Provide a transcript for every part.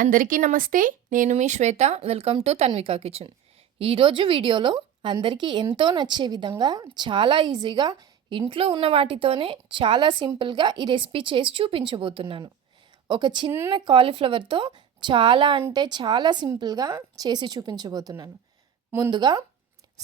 అందరికీ నమస్తే. నేను మీ Shweta. Welcome to Tanvika kitchen. ఈరోజు వీడియోలో అందరికీ ఎంతో నచ్చే విధంగా చాలా ఈజీగా ఇంట్లో ఉన్న వాటితోనే చాలా సింపుల్గా ఈ రెసిపీ చేసి చూపించబోతున్నాను. ఒక చిన్న కాలీఫ్లవర్తో చాలా అంటే చాలా సింపుల్గా చేసి చూపించబోతున్నాను. ముందుగా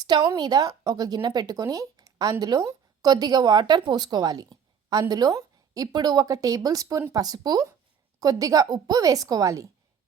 స్టవ్ మీద ఒక గిన్నె పెట్టుకొని అందులో కొద్దిగా వాటర్ పోసుకోవాలి. అందులో ఇప్పుడు 1 టేబుల్ స్పూన్ పసుపు, కొద్దిగా ఉప్పు వేసుకోవాలి.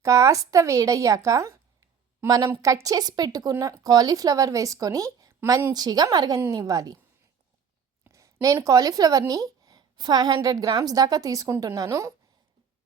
కాస్త వేడయ్యాక మనం కట్ చేసి పెట్టుకున్న కాలీఫ్లవర్ వేసుకొని మంచిగా మరగనివ్వాలి. నేను కాలీఫ్లవర్ని 500 గ్రామ్స్ దాకా తీసుకుంటున్నాను.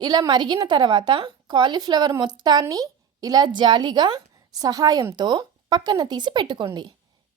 ఇలా మరిగిన తర్వాత కాలీఫ్లవర్ మొత్తాన్ని ఇలా జాలిగా సహాయంతో పక్కన తీసి పెట్టుకోండి.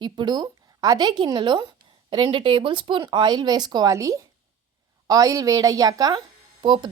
ఇప్పుడు అదే గిన్నెలో 2 టేబుల్ స్పూన్ ఆయిల్ వేసుకోవాలి. ఆయిల్ వేడయ్యాక పోపు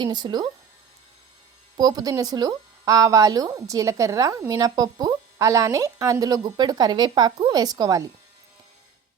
దినుసులు ఆవాలు, జీలకర్ర, మినపప్పు, అలానే అందులో గుప్పెడు కరివేపాకు వేసుకోవాలి.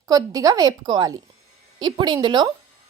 కొద్దిగా వేపుకోవాలి. ఇప్పుడు ఇందులో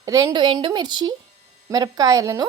2 ఎండుమిర్చి మిరపకాయలను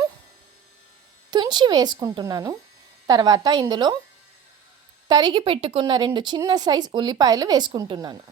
తుంచి వేసుకుంటున్నాను. తర్వాత ఇందులో తరిగి పెట్టుకున్న 2 చిన్న సైజ్ ఉల్లిపాయలు వేసుకుంటున్నాను.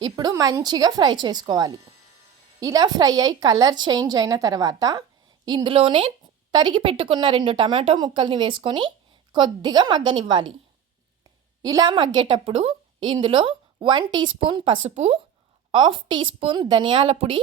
ఇప్పుడు మంచిగా ఫ్రై చేసుకోవాలి. ఇలా ఫ్రై అయి కలర్ చేంజ్ అయిన తర్వాత ఇందులోనే తరిగి పెట్టుకున్న 2 టమాటో ముక్కల్ని వేసుకొని కొద్దిగా మగ్గనివ్వాలి. ఇలా మగ్గేటప్పుడు ఇందులో 1 టీ స్పూన్ పసుపు, 1/2 టీ స్పూన్ ధనియాల పొడి,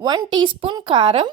1 టీ స్పూన్ కారం,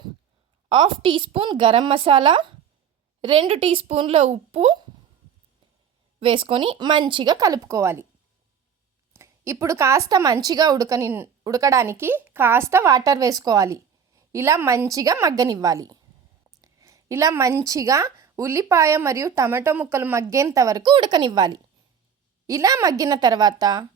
1/2 టీ స్పూన్ గరం మసాలా, 2 టీ స్పూన్ల ఉప్పు వేసుకొని మంచిగా కలుపుకోవాలి. ఇప్పుడు కాస్త మంచిగా ఉడకడానికి కాస్త వాటర్ వేసుకోవాలి. ఇలా మంచిగా మగ్గనివ్వాలి. ఇలా మంచిగా ఉల్లిపాయ మరియు టమాటో ముక్కలు మగ్గేంత వరకు ఉడకనివ్వాలి. ఇలా మగ్గిన తర్వాత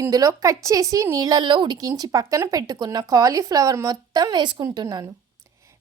ఇందులో కట్ చేసి నీళ్ళల్లో ఉడికించి పక్కన పెట్టుకున్న కాలీఫ్లవర్ మొత్తం వేసుకుంటున్నాను.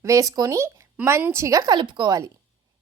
వేసుకొని మంచిగా కలుపుకోవాలి.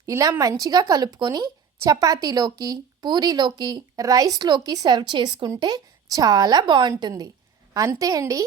ఇలా మంచిగా కలుపుకొని చపాతీలోకి, పూరీలోకి, రైస్లోకి సర్వ్ చేసుకుంటే చాలా బాగుంటుంది. అంతే అండి.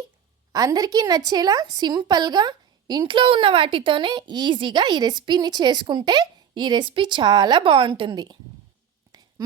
అందరికీ నచ్చేలా సింపుల్గా ఇంట్లో ఉన్న వాటితోనే ఈజీగా ఈ రెసిపీని చేసుకుంటే ఈ రెసిపీ చాలా బాగుంటుంది.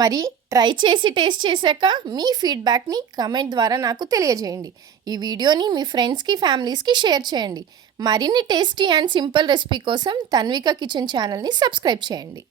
మరి ట్రై చేసి టేస్ట్ చేశాక మీ ఫీడ్బ్యాక్ని కమెంట్ ద్వారా నాకు తెలియజేయండి. ఈ వీడియోని మీ ఫ్రెండ్స్కి, ఫ్యామిలీస్కి షేర్ చేయండి. మరిన్ని టేస్టీ అండ్ సింపుల్ రెసిపీ కోసం తన్విక కిచెన్ ఛానల్ని సబ్స్క్రైబ్ చేయండి.